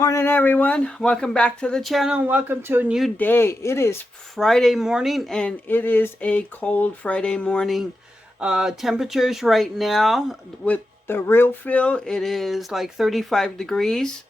Morning everyone, welcome back to the channel. Welcome to a new day. It is Friday morning and it is a cold Friday morning. Temperatures right now with the real feel, it is like 35 degrees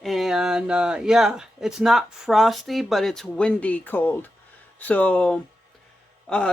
and yeah, it's not frosty but it's windy cold. So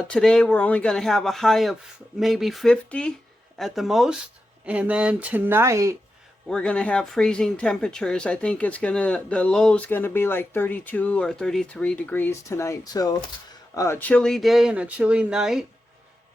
today we're only going to have a high of maybe 50 at the most, and then tonight we're going to have freezing temperatures. I think the low is going to be like 32 or 33 degrees tonight. So chilly day and a chilly night.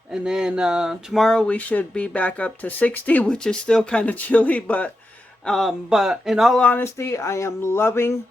And then tomorrow we should be back up to 60, which is still kind of chilly. But in all honesty, I am loving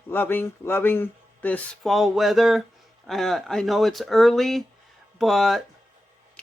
this fall weather. I know it's early, but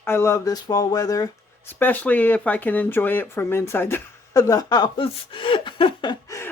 I love this fall weather, especially if I can enjoy it from inside the house.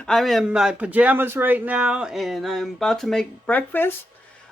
I'm in my pajamas right now and I'm about to make breakfast,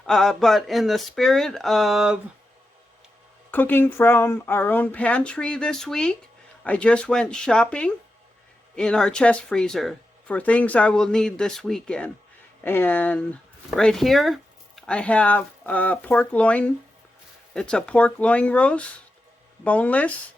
but in the spirit of cooking from our own pantry this week, I just went shopping in our chest freezer for things I will need this weekend. And right here I have pork loin. It's a pork loin roast, boneless,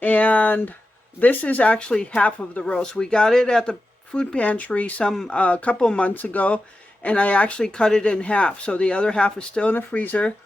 and this is actually half of the roast. We got it at the food pantry a couple months ago, and I actually cut it in half. So the other half is still in the freezer.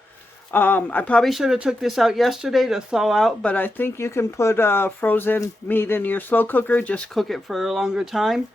I probably should have took this out yesterday to thaw out, but I think you can put frozen meat in your slow cooker. Just cook it for a longer time.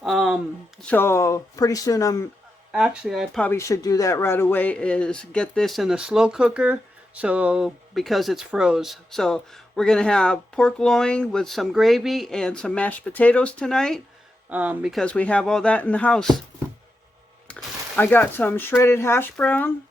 So pretty soon I probably should do that right away, is get this in a slow cooker. So because it's froze. So we're going to have pork loin with some gravy and some mashed potatoes tonight, because we have all that in the house. I got some shredded hash brown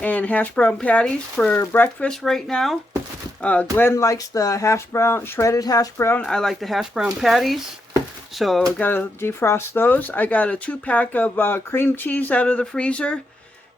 and hash brown patties for breakfast right now. Glenn likes the shredded hash brown. I like the hash brown patties. So gotta defrost those. I got a 2-pack of cream cheese out of the freezer,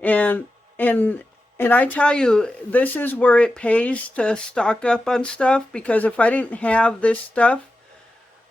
and I tell you, this is where it pays to stock up on stuff, because if I didn't have this stuff,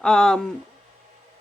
and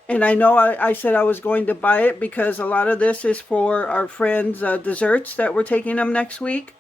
I know I said I was going to buy it because a lot of this is for our friends' desserts that we're taking them next week,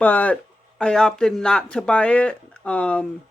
but I opted not to buy it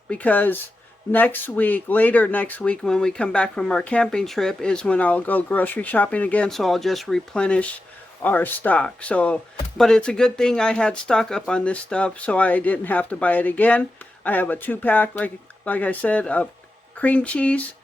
because later next week when we come back from our camping trip is when I'll go grocery shopping again, so I'll just replenish our stock. So, but it's a good thing I had stock up on this stuff so I didn't have to buy it again. I have a 2-pack, like I said, of cream cheese,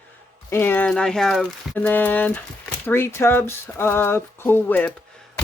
and then 3 tubs of Cool Whip.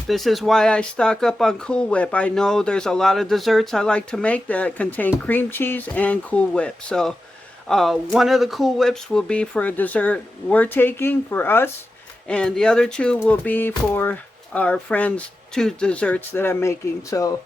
This is why I stock up on Cool Whip. I know there's a lot of desserts I like to make that contain cream cheese and Cool Whip. So one of the Cool Whips will be for a dessert we're taking for us, and the other 2 will be for our friends' 2 desserts that I'm making. So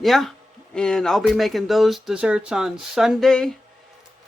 yeah, and I'll be making those desserts on Sunday.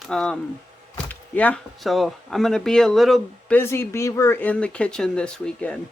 Yeah, so I'm gonna be a little busy beaver in the kitchen this weekend.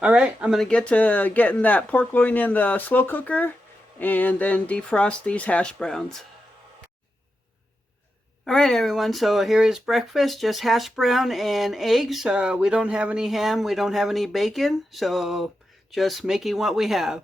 All right, I'm gonna get to getting that pork loin in the slow cooker and then defrost these hash browns. All right, everyone, so here is breakfast, just hash brown and eggs. We don't have any ham, we don't have any bacon, so just making what we have.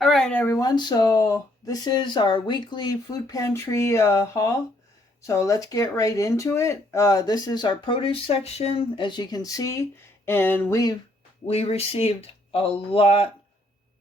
All right, everyone, so this is our weekly food pantry haul. So let's get right into it. This is our produce section, as you can see, and we received a lot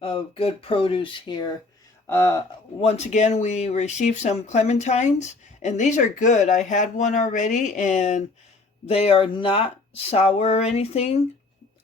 of good produce here. Once again, we received some clementines, and these are good. I had one already, and they are not sour or anything.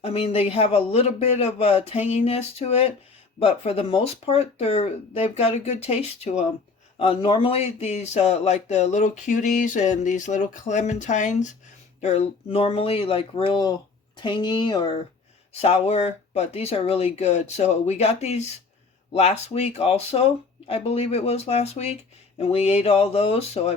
I mean, they have a little bit of a tanginess to it, but for the most part, they've got a good taste to them. Normally, these, like the little cuties and these little clementines, they're normally like real tangy or sour, but these are really good. So we got these last week also, I believe it was last week, and we ate all those, so I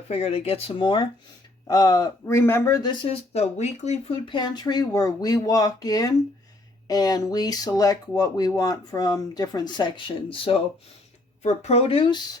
figured I'd get some more. Remember, this is the weekly food pantry where we walk in and we select what we want from different sections. So for produce,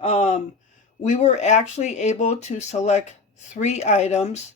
we were actually able to select 3 items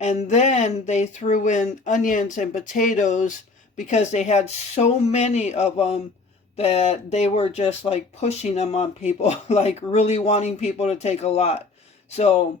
And then they threw in onions and potatoes because they had so many of them that they were just like pushing them on people, like really wanting people to take a lot. So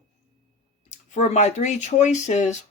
for my three choices,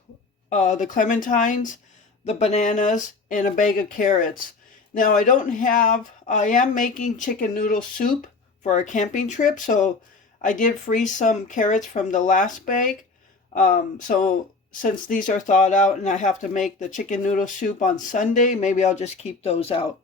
the clementines, the bananas, and a bag of carrots. Now I am making chicken noodle soup for our camping trip, so I did freeze some carrots from the last bag. So since these are thawed out and I have to make the chicken noodle soup on Sunday, maybe I'll just keep those out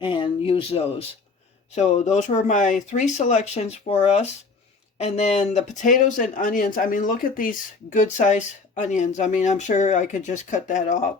and use those. So those were my three selections for us. And then the potatoes and onions. I mean, look at these good size onions. I mean, I'm sure I could just cut that off.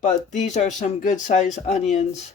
But these are some good size onions.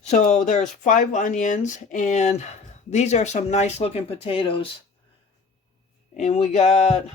So there's 5 onions, and these are some nice looking potatoes. And we got,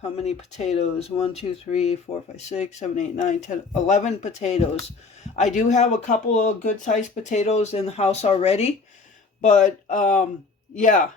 how many potatoes? 1, 2, 3, 4, 5, 6, 7, 8, 9, 10, 11 potatoes. I do have a couple of good sized potatoes in the house already. But yeah.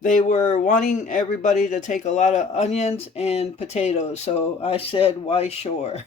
They were wanting everybody to take a lot of onions and potatoes, so I said, why, sure.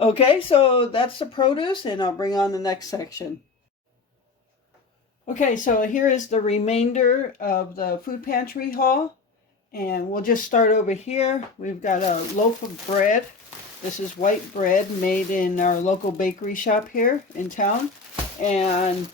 Okay, so that's the produce, and I'll bring on the next section. Okay, so here is the remainder of the food pantry haul, and we'll just start over here. We've got a loaf of bread. This is white bread made in our local bakery shop here in town, and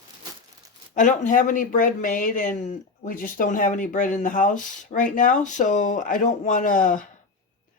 I don't have any bread made, and we just don't have any bread in the house right now, so I don't want to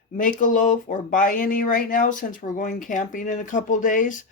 make a loaf or buy any right now since we're going camping in a couple days.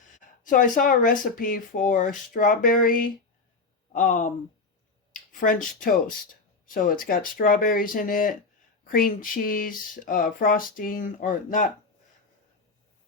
So I saw a recipe for strawberry French toast. So it's got strawberries in it, cream cheese, frosting, or not,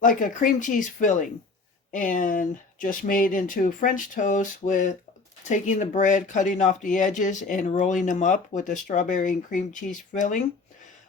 like a cream cheese filling, and just made into French toast with taking the bread, cutting off the edges, and rolling them up with the strawberry and cream cheese filling.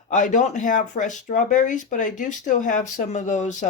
I don't have fresh strawberries, but I do still have some of those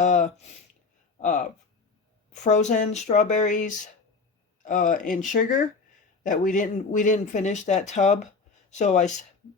frozen strawberries in sugar that we didn't finish that tub, so I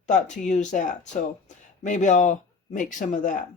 thought to use that. So maybe I'll make some of that.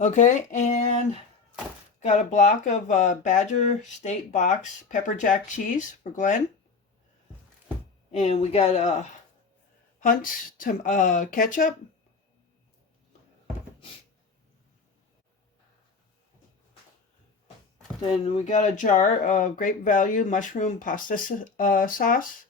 Okay, and got a block of Badger State Box pepper jack cheese for Glenn. And we got Hunt's ketchup. Then we got a jar of Great Value mushroom pasta sauce.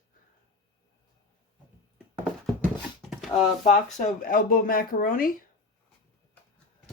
A box of elbow macaroni.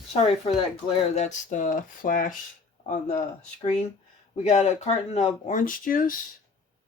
Sorry for that glare, that's the flash on the screen. We got a carton of orange juice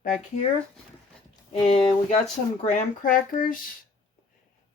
back here. And we got some graham crackers.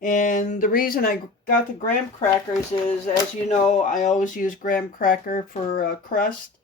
And the reason I got the graham crackers is, as you know, I always use graham cracker for crust.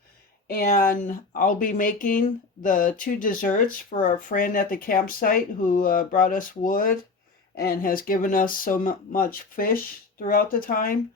And I'll be making the 2 desserts for our friend at the campsite who brought us wood and has given us so much fish throughout the time.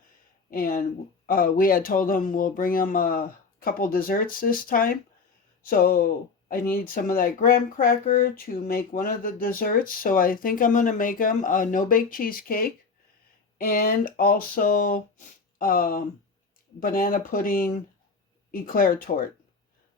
And we had told him we'll bring him a couple desserts this time. So I need some of that graham cracker to make one of the desserts. So I think I'm going to make them a no-bake cheesecake and also banana pudding eclair tort.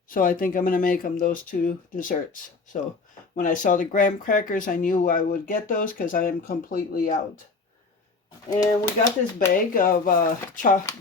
So I think I'm going to make them those 2 desserts. So when I saw the graham crackers, I knew I would get those because I am completely out. And we got this bag of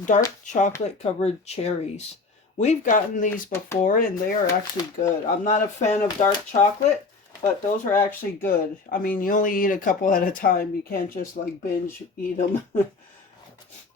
dark chocolate covered cherries. We've gotten these before and they are actually good. I'm not a fan of dark chocolate, but those are actually good. I mean, you only eat a couple at a time. You can't just like binge eat them.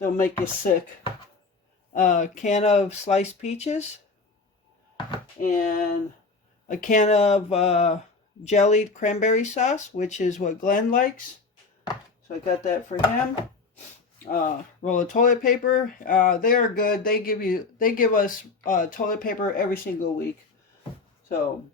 They'll make you sick. A can of sliced peaches. And a can of jellied cranberry sauce, which is what Glenn likes. So I got that for him. Roll of toilet paper. They are good. They give us toilet paper every single week. So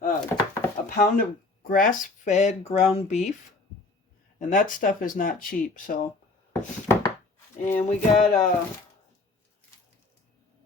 a pound of grass-fed ground beef, and that stuff is not cheap. So, and we got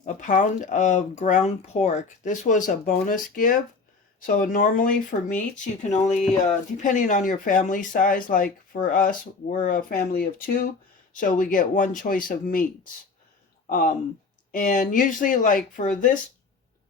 a pound of ground pork. This was a bonus give, So normally for meats, you can only, depending on your family size, like for us, we're a family of two, so we get one choice of meats. Um, and usually, like for this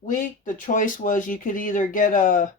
week, the choice was you could either get a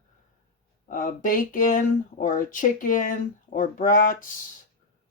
bacon or chicken or brats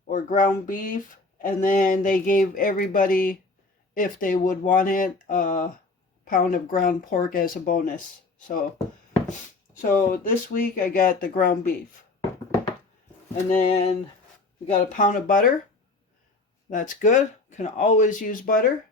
or ground beef, and then they gave everybody, if they would want it, a pound of ground pork as a bonus. So this week I got the ground beef. And then we got a pound of butter. That's good. Can always use butter.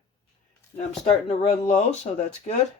And I'm starting to run low, so that's good.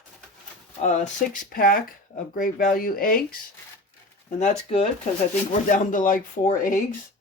A 6-pack of great value eggs. And that's good because I think we're down to like 4 eggs.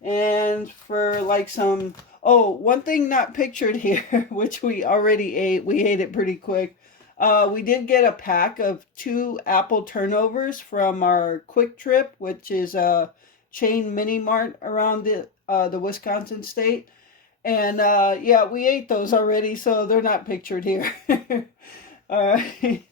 And for like some, oh, one thing not pictured here, which we already ate. We ate it pretty quick. We did get a pack of 2 apple turnovers from our Quick Trip, which is a chain mini mart around the Wisconsin state. And yeah, we ate those already, so they're not pictured here. All right.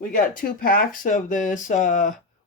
We got 2 packs of this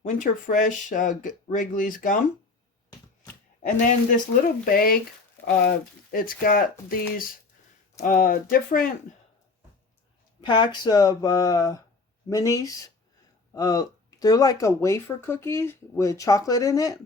Winter Fresh Wrigley's gum. And then this little bag, it's got these different packs of minis. They're like a wafer cookie with chocolate in it.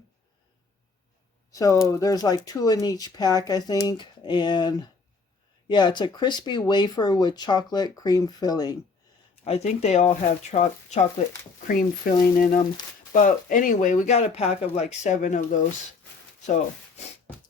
So there's like 2 in each pack, I think. And yeah, it's a crispy wafer with chocolate cream filling. I think they all have chocolate cream filling in them. But anyway, we got a pack of like 7 of those. So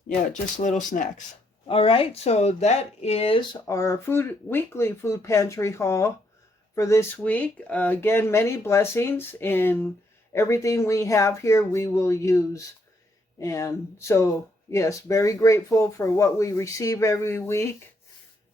yeah, just little snacks. All right, so that is our weekly food pantry haul for this week. Again, many blessings, and everything we have here we will use. And so, yes, very grateful for what we receive every week.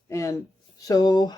And so,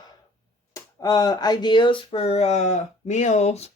ideas for meals,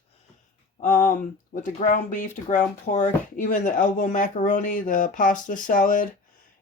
with the ground beef, the ground pork, even the elbow macaroni, the pasta salad.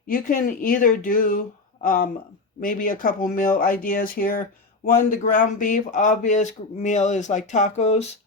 You can either do maybe a couple meal ideas here. One, the ground beef, obvious meal is like tacos,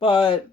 but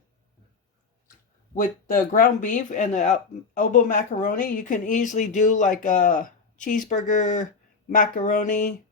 with the ground beef and the elbow macaroni, you can easily do like a cheeseburger macaroni,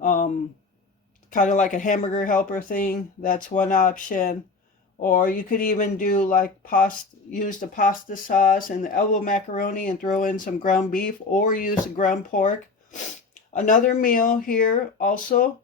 kind of like a hamburger helper thing. That's one option. Or you could even do like use the pasta sauce and the elbow macaroni and throw in some ground beef, or use the ground pork. Another meal here also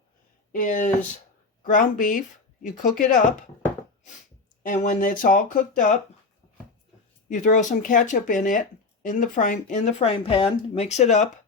is ground beef. You cook it up, and when it's all cooked up, you throw some ketchup in it in the frying pan, mix it up,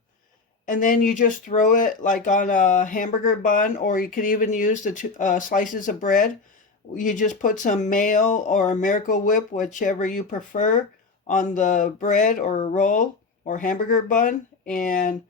and then you just throw it like on a hamburger bun, or you could even use the slices of bread. You just put some mayo or a Miracle Whip, whichever you prefer, on the bread or roll or hamburger bun, and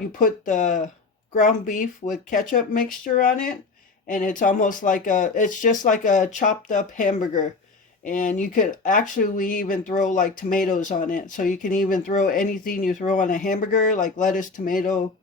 you put the ground beef with ketchup mixture on it, and it's almost like it's just like a chopped up hamburger. And you could actually, we even throw like tomatoes on it, so you can even throw anything you throw on a hamburger, like lettuce, tomato,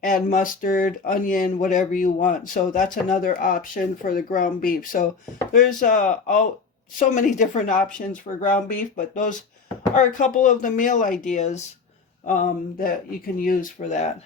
add mustard, onion, whatever you want. So that's another option for the ground beef. So there's so many different options for ground beef, but those are a couple of the meal ideas that you can use for that.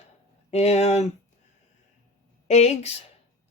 And eggs,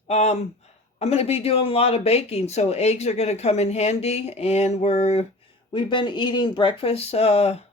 I'm going to be doing a lot of baking, so eggs are going to come in handy. And we've been eating breakfast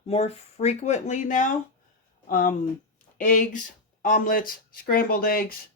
more frequently now. Eggs, omelets, scrambled eggs,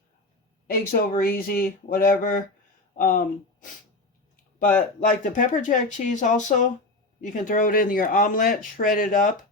eggs over easy, whatever. But like the pepper jack cheese also, you can throw it in your omelet, shred it up.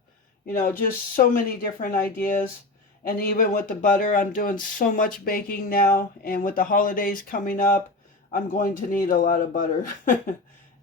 Just so many different ideas. And even with the butter, I'm doing so much baking now. And with the holidays coming up, I'm going to need a lot of butter.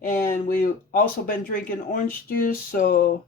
And we've also been drinking orange juice, so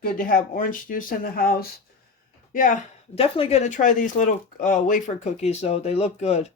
good to have orange juice in the house. Yeah, definitely going to try these little wafer cookies, though. They look good.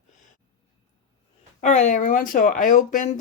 All right, everyone. So I opened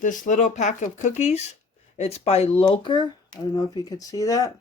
this little pack of cookies. It's by Loker. I don't know if you could see that.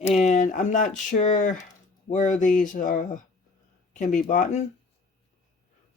And I'm not sure where these can be bought.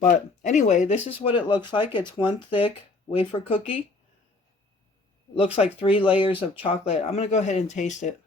But anyway, this is what it looks like. It's one thick wafer cookie. Looks like 3 layers of chocolate. I'm going to go ahead and taste it.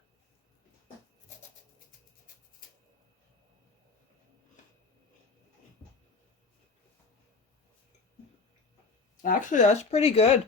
Actually, that's pretty good.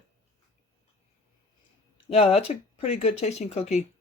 Yeah, that's a pretty good tasting cookie.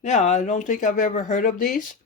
Yeah, I don't think I've ever heard of these,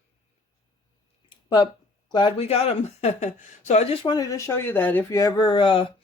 but glad we got them. So I just wanted to show you that if you ever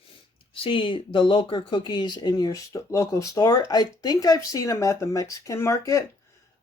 see the local cookies in your local store. I think I've seen them at the Mexican market,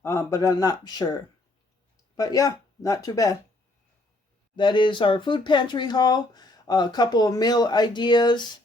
but I'm not sure. But yeah, not too bad. That is our food pantry haul. A couple of meal ideas.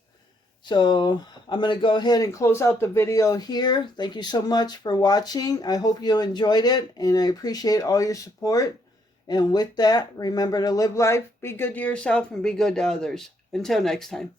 So I'm going to go ahead and close out the video here. Thank you so much for watching. I hope you enjoyed it, and I appreciate all your support. And with that, remember to live life, be good to yourself, and be good to others. Until next time.